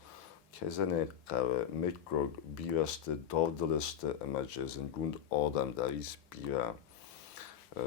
Kezene Mekrog Biraste Dordeleste Images Gund Adam da is Bira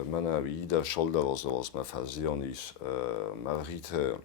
Mana Ida Scholder was ma Fasionis Marite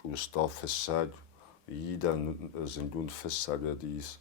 Gustav Fessag, jeder sind gut Fessager dies.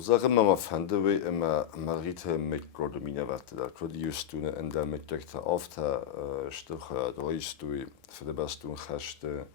Sagen wir mal, fanden wir immer Marite mit Grodomina warte, da könnte just tun, und der mit der auf der Stüche, da ist du für die besten Gäste.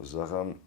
Sagen,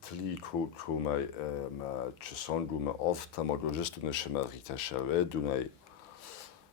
tli kumai ma Chesongu ma oft ma just tun eine Marite Schave, du nei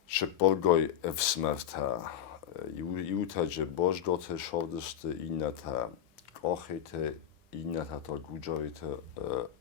Schepolgoi Fsmerta, Jutaje Bosch Gotte Schordeste Inata. Ochete inata gujojte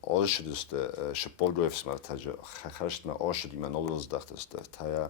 alshideste shepolgoevsmartaje khashna alshidi manolos dachteste taya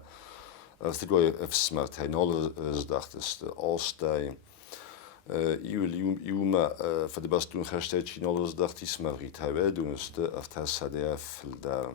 stigojevsmartaj nolos dachteste alstay iuma for de bastun khashtech nolos dachtis maritawe dunste afta sadef da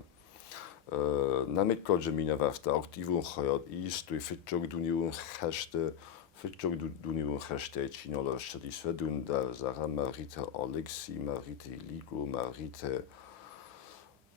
namik kojemina vafta aktivun khayat is tu fitjog duniun khashte Fitjog duniun khashtech nolos shadis vedun da zara Marite Alexi Marite Ligo Marite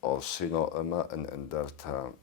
Arsena ama en darta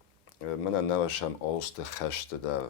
من نوشم آست خشته در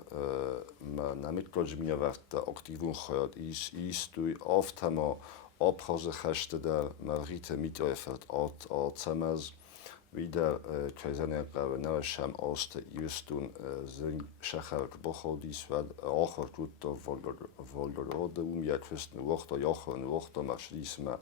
نمید گاجمینه وقت اکتیوون خواهد ایست دوی آفت ما آبخاز خشته در مغیت میتایفت آتسمز ویدر کیزنه قوه نوشم آست ایستون زنگ شخرک بخودیس و آخر کود دا والگراده یک فست نوختا یاخر نوختا مخشدیس ما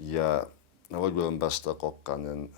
یا نوید برم بسته قاقنن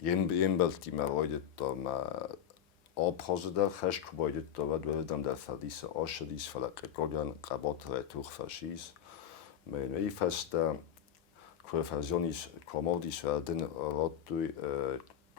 Jembelti ma roidet da ma abhase der Chesch gebäudet da wat dann der Verdisse Asche dies verlegt Gogan Rabattere tuch verschieß. Mei fest der Quaversionis Commodis werden Ratui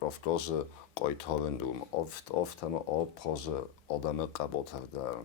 auf dose Goithaven oft haben abhase Adame Rabatter da.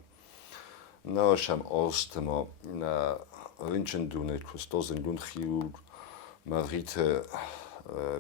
Na scham Ostema na Rinchen dune Kustosen Gunchirurg Marite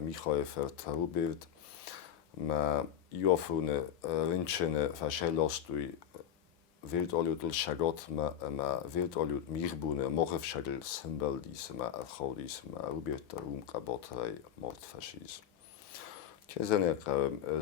Michael Vertaubelt, ma iofune rinchene verschellostui Wildoliudel Chagot ma Wildoliud Mirbune Morefschagel Symbol dies ma Afrodis ma Rubiert Kabotrei Mordfaschis. Kezene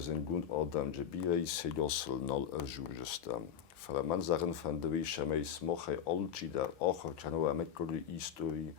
sind gut Adam Jebirei Segosel nol Jugestam. Für man Sachen von der Wischemeis moche Olchida auch Kanoa Mekoli History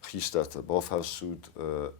Christat Bofhausud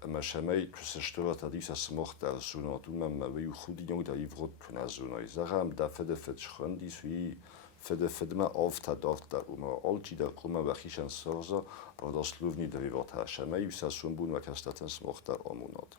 ma chamei que se stört a dis as mort a sunat ma vi khudiyong da ivrot kuna zunay zaram da fede fet chrondis vi fede ma oft dort da olchi da kuma bakhishan sorza aber das luvni da vivot ha chamei sa sunbun ma kastaten smort amunot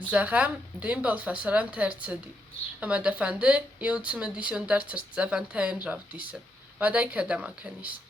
Zaram dimbal fasaram tercedi ama defende iltsme dison dartsert zavantain ravdise vadai kadamakanis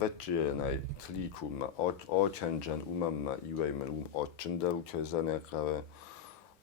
Vetje nei tlikum Archangen ma iweimen Archender kezane grave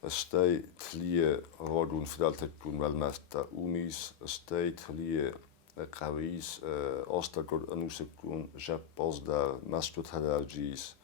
stay tlie rodun fidaltet kun malmasta umis stay tlie gravis ostagod anusekun japos da mastotalagis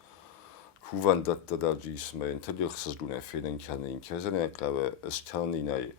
kuvan datadagis me intelligence gun fenen kanin kezane grave stani nei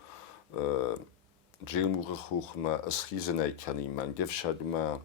jemur khokhma askhizene kanin man gefshadma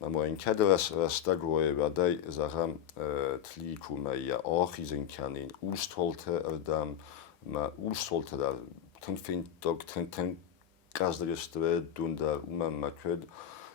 Ma in Kaderas Rastagoe vadai Zaram Tlikuma ja auch isen kanin Ulstolte Adam ma Ulstolte da Tinfintog Tintin Gazdrestwe dunda makud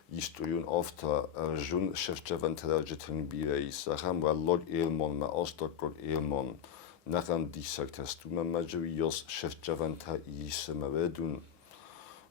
Historiun after Jun Chefjavantelagetin Birei Zaram war Lord Elmon ma Ostokog Elmon Nachan disakt hast du ma Majorios Chefjavanta Isema vedun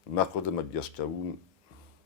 ما خودم گشتم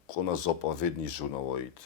قوم زباویدنی جونوید.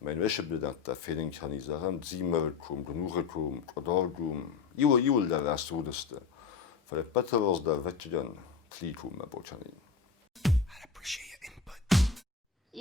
من وش بدن تا فیلم کنی زارم زیمر کم گنوه کم قدار کم یول در رسودسته. فر پتر از در وچجان تلی کم مبوچنی.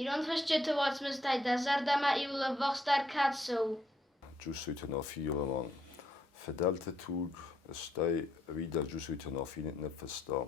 Iron chce to wat mystaj da zardama i ule voxtar katsu. جوسویت نافی من فدالت توگ استای ویدا جوسویت نافی نفستا.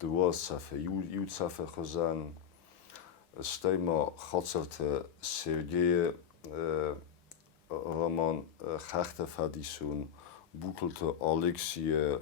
دو صفحه یود صفحه خزان. استای ما خاطرت سرگی رمان خخت فدیسون بوکلت الکسی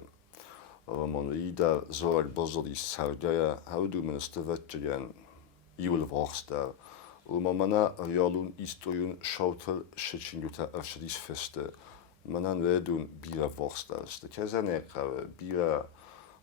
رمان ویدا زوال بازدی سرگیا هودو من استوتجن یول واخستر. منا ریالون ایستویون شاوتر شچینگوتا ارشدیس فسته. منان ویدون بیرا واخستر است. که زنی قرار بیرا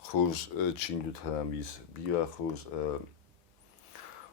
خوز چینگوتا نمیز بیرا خوز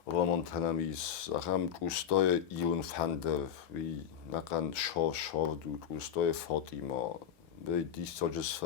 رمان تنمیز. اخم گوستای ایون فندر وی نکن شاردو گوستای فاطیما وی دیستاجس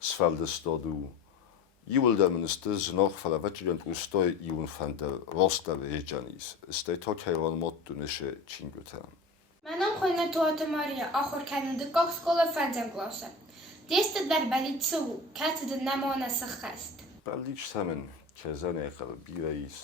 سفلدستادو. یول در منسته زناخ فلوچجان گوستای ایون فندر راست در ایجانیز. استی تا کیوان مات دونشه چینگوتا. منم خوینه توات ماریا آخر کننده کاک سکولا فنزم کلاسه. دیست در بلیتسو کت د نمانه سخست. بلیچ تمن که زنی قرار بیراییز.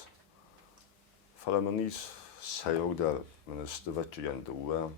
فلمانیز سیاق در منسته وچجان دوام.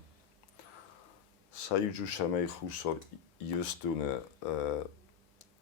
سیوجو شمای خوصار ایرستونه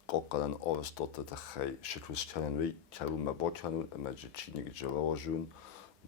قاقلن آرستاته تخی شکوز کنن وی کرون مبا کنون اما چینی جواجون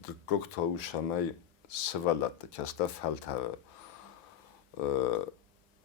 دکوک تاو شمای سوالت کسته فلتره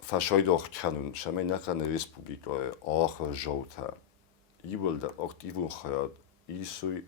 فشای داخل کنون شمای نکن ریسپوبلیکای آخر جوتا یول در اکتیوون خیاد ایسوی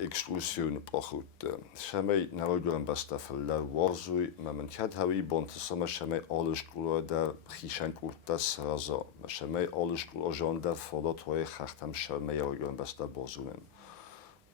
اکسکلوسیون پاخود شمای نویدورم بستفلر وارزوی ممنکت هایی بانتسام شمای آلشکولا در خیشن کورتا سرازا شمای آلشکولا جان در فالات های خختم شمای نویدورم بسته بازونم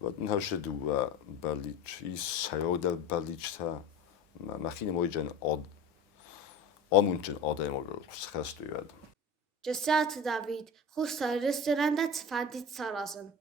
و این هرشه دو بلیچ ای سیار در بلیچ تا مخین مای جن آمون جن آدای مگر سخستوی ود جسات داوید خوستا رستورانت فدیت سرازن.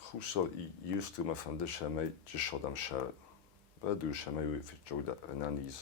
خوصا یوستو مفنده شمای جشادم شد. بعدو شمای وی فیچو در نانیز.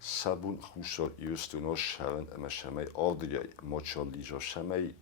سبون خوصا یوستو ناش شرن اما شمای آدیای ماچالی جا شمای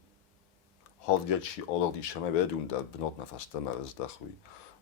هادیای چی آلادی شمای بدون در بنات نفسته مرز دخوی.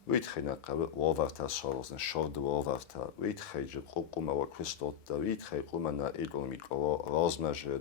ویت خیلی نقبه واورتا سارازن شارد واورتا. ویت خیلی قوم و کریستات دا ویت خیلی قوم نه ایگونومیک و راز مجد.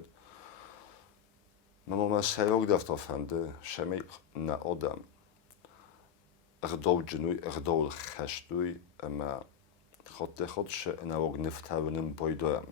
ما سیاق دفتا فنده شمای نه آدم. اردول جنوی اردول خشتوی اما خودش نواق نفتابنم بایدارم.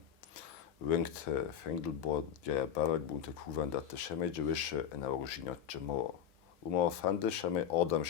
ونگت فنگل بود جای برگ بونت کوون دات شمه جوش نواق جینات جماع. و ما فنده شمه آدم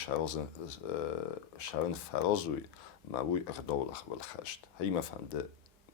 شرن فرازوی موی اردول اخوال خشت. هی ما فنده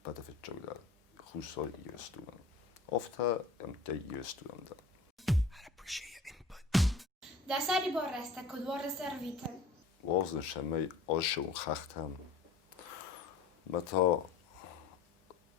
بدفت جودار خوصال ایرستوام. افتا امتی ایرستوام دا. دسری با رسته کدوار سرویتن. وازن شمای آشون خختم. متا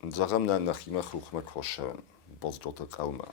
زغم نه نخیمه خوخمه کاشن باز جات قومه.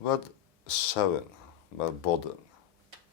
ود سرن ما بادن.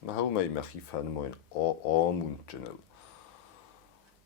ما هومی مخیفن موین آمون جنل.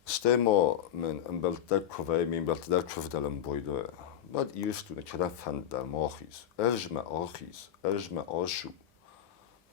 استما من امبلتر کوی من امبلتر کوفدالم بایده. بعد ایستونه کدام فند در ماخیز. ارجم آخیز. ارجم آشو.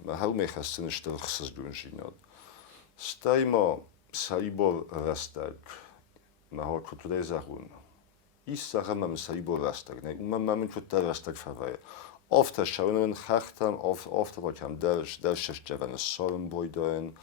ما هومی خستنش در خسز دونجیناد. استما سایبور رستگ. ما ها کتوده زخون. ایست زخم من سایبور رستگ. نه من کتوده رستگ فوای. آفت شاون من خختم آفت با کم درشش جوان سالم بایدن.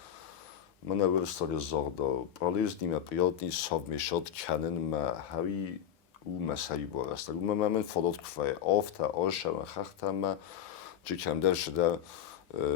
من اولستاد زاردا. پالیز نیمه پیاد نیست ساب میشد کنن ما هوی او مسایی بارست. من فلات کفای آفت آش و خختم ما چه کم درش در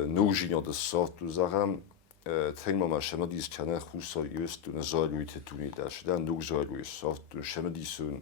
نوجیناد سافت دو زارم تنگ ما شما دیز کنه خوصا یست دونه زایلوی تتونی درش در نوج زایلوی سافت دون شما دیسون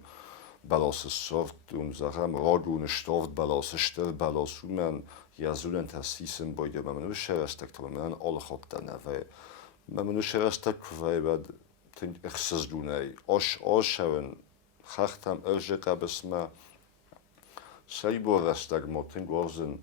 بالاس سافت دون زارم راگون شتافت بالاس شتر بالاسو من یازون تاسیسم باید من شرستک تو من آل خود در نوی من شرستک کفای بعد تنگ اخساس دونه آش شون خختم ارج قبس ما سایبور رستگ ما تنگ وارزن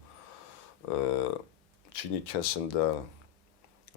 Çini kesinde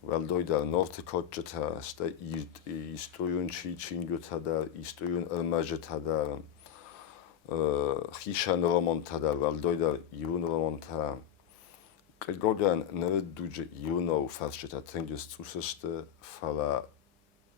Valdoyda Nortikotjeta, sta istuyun Çin götada, istuyun Irmajetada, Hishan Romontada, Valdoyda Irun Romonta, Gregorian Neveduce Iruno Fastjeta Tengis zuseste, Fala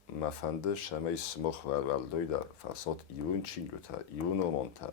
Mafande, Shamei Smoch Valdoyda, Fasot Irun Çin göta, Irun Romonta,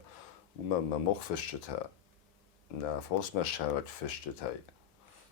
Mamoch Fastjeta, na Forsma Sharat Fastjetay.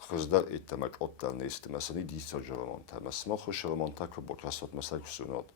Хыздар иттамак оттар нести масани дисажоромонта масмохошоромонта ко бокасот масаксунот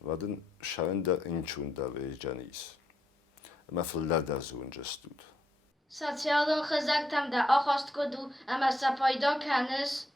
вадын шаренда инчунда вежанис мафллада зунжестуд Sozialen gesagt haben, da auch hast du aber Sapoido kannst.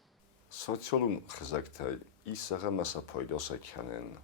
Sozialun gesagt isara masapoidosa kanen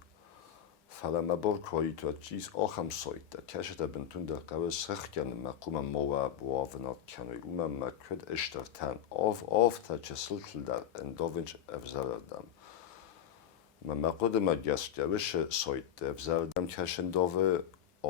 Fala mabor koito cis ocham soita kashta bentunda qawas skhkan maquma mowa boavnat kanu ma kred ishtartan of ta chesulda endovinch evzaradam ma maqodma gasjavish soita evzaradam kashendove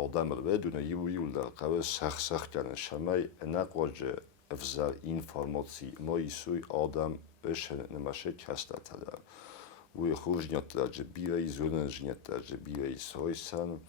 odam beduna yulda qawas skhkan shamay naqoje evzar informacji moisui adam beshen nemashe kastatada وی خوش نیت درجه بیایی زونش نیت درجه بیایی سویسان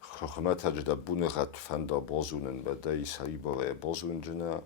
خدمت هجده بونه خد فندا بازونن و دایی سری برای بازون جنا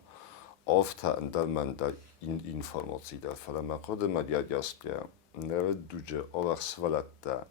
آفتا اندر من در این اینفورماسی در فرما خود مدیاد است که نرد دوجه آرخ سوالت در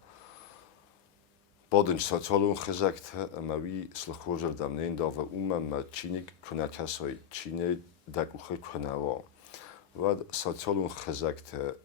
بادن ساتالون خزکت اما وی سلخوجر دم نیندا و ما چینیک کنه کسای چینه دکوخه کنه و ساتالون خزکت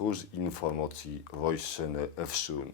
خوز informacji wojsene efsun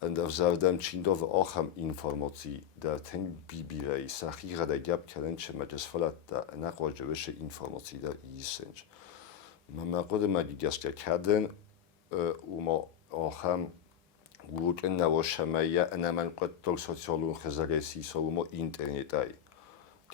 and avzardam chindowe ocham informacji da ten bibirei sachira da gab kalenche majesfalat da naqojewishe informacji da isench mamaqod magigaska kaden uma ocham guten nawoshamaya anaman qattol sozialun khazaresi solumo internetay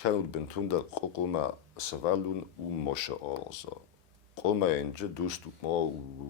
kanul bentunda qoquma savalun moshe orzo قومینجا دوست ما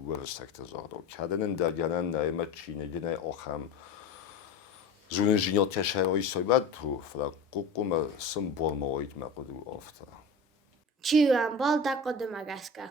ورستکت زادو کردن در گرن نایمت چینگی نای آخام زون جنیات کشوری صحبت تو فلا قوم سم برمایید مقدو آفتا چیوان بال دقدم اگسکا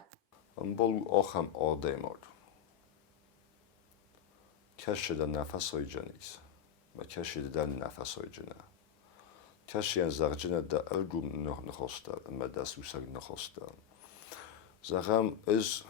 ام بالو آخام آدمار کشید نفس های جنیس و کشید در نفس های جنه کشیان زرجنه در ارگوم نخواستر اما دستوسر نخواستر زخم از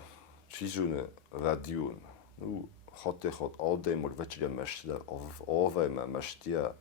چیزونه رادیون نو خاطر خود آدم وقتی مشتر آوای مشتیا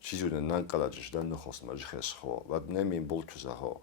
چیزونه نانکالجش دن نخواست مجخس خو و نمیم بول کزها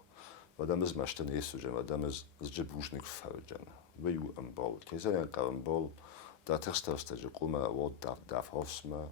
و دم از مشتر نیستوجن و دم از جبوجنک فرجن و یو امبال کیزن قرن بال در تست استج قوم و دف هفسما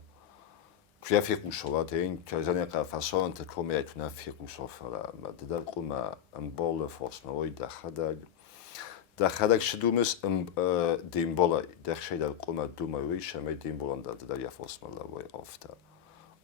کیفی قوشوات این کیزن قفسان تکومی کنفی قوشوفرا مددر قوم امبال فاسما وی دخدر در خدک شدومس دیمبالای در شیدر قوم دومایی شمی دیمبالان در یافوس ملوی آفتا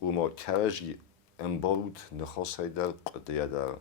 او ما کرجی امبالود نخواهی در قدیه در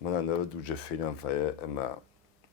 من نرد دو جفینم وی اما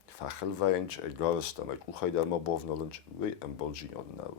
فخل وی انج اگارست اما کوخی در ما باونالنج وی امبال جیناد نو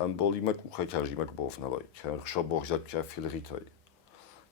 امبالی ما کوخی کرجی ما باونالای کرن خشا باخزد که فیلریتای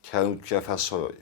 کرن که فسای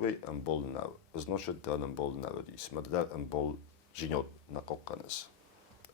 وی امبال نو از نشد در امبال نو دیس ما در امبال جینات نقاقنس.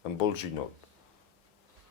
امبال جینات.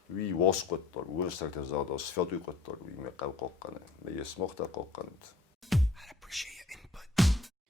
وی واسقطر ورستک زادا سفیدی قطر وی مقاقنه. میسمخت قاقنت.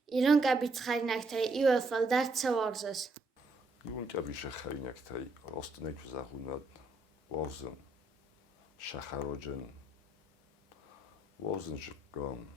ایران کبیت خیلی نکته ایو فلدر چوارزس. ایران کبیش خیلی نکته راست نکوزهوند وازن شخراجن وازن جگام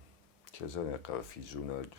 کزنی قرفیزونگ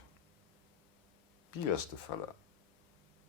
بیست فلا.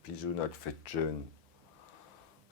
پیزونک فتجن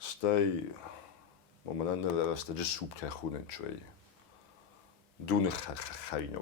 استای مامدن نرسته جه سوب که خونن چوی دون خیلی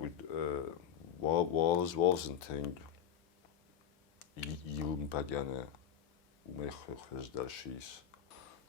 وازن تنگ یوم بگنه اومه خوش درشیز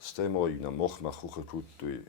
استای ما اینا مخ مخوخ کود دوی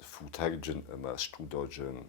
فوتر جن اما استودا جن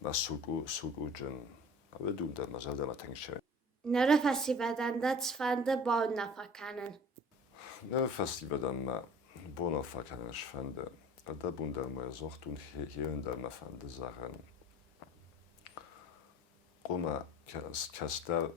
ما سوگو جن اوه دون در مزار در ما تنگ شوی نرفسی بدن دت فنده با نفکنن نرفسی بدن ما با نفکننش فنده ادا بوندر ما زختون هیرن در مفنده زغن قوما کستر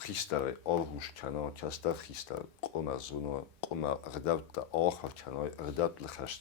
ხისტარე ორհუშქანო ჩასტა ხისტარ ყომა ზუნო ყომა ღდავტა ახარქანო ღდავტ ლხაშ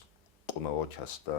ყომა ოჩასტა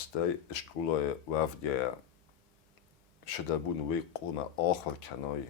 სტაი შკოლოე ვავდია შედაბუნ ვი ყომა ახარქანოი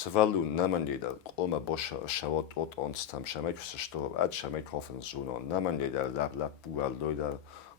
სვალუ ნამანდიდა ყომა ბოშა შავოთ ოტონსტამ შემეჩს შტო ად შემექოფენ ზუნო ნამანდიდა ლა ბუალდოიდა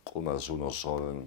ყომა ზუნო ზორენ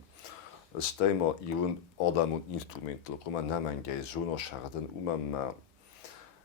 Stejmo iun adamun instrumental, kuma namange zuno sharden umam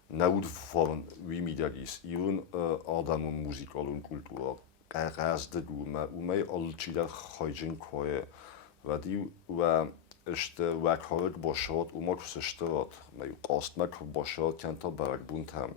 naud von wimidalis iun adamun musikalun kultura razde duma umay olchida khojin koe vadi wa işte wakhorek boshot umok seshtot may qostmak boshot kanta barak buntam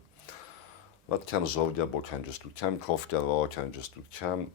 Wat kam zovdia bokanjestut kam kofka vakanjestut kam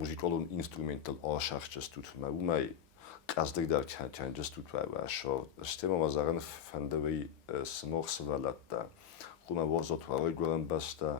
musikalun instrumental ashachestut ma umay قصدی در کنجستود و واشو استیم مازارن فندوی سموخ سوالات خوما وزات وای گرم بسته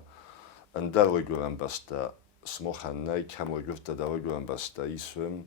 اندر وای گرم بسته سموخ هنای کم وای گفته در وای گرم بسته ایسوم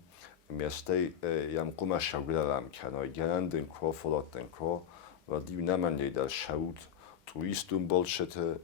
میسته یم قوم شغلم کنای گرندن کو فلاتن کو و دیو نمانی در شود تویستون بالشته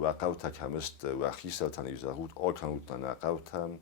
وقت کمست و خیسل تنیزهود آکنوت نقوتم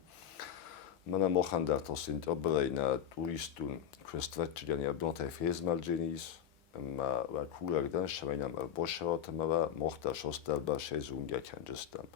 Mana mohandartos in obrejna turistun kwestwetчиляния бдонтай фезмалдженис ма ва кулагдан шавайнам бошрот ма мохта шосталба шезунга канжестам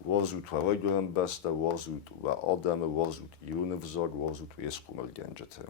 возут ва вайдурам баста возут ва адам возут юневзог возут ескумал генжете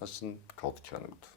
Насн калтканут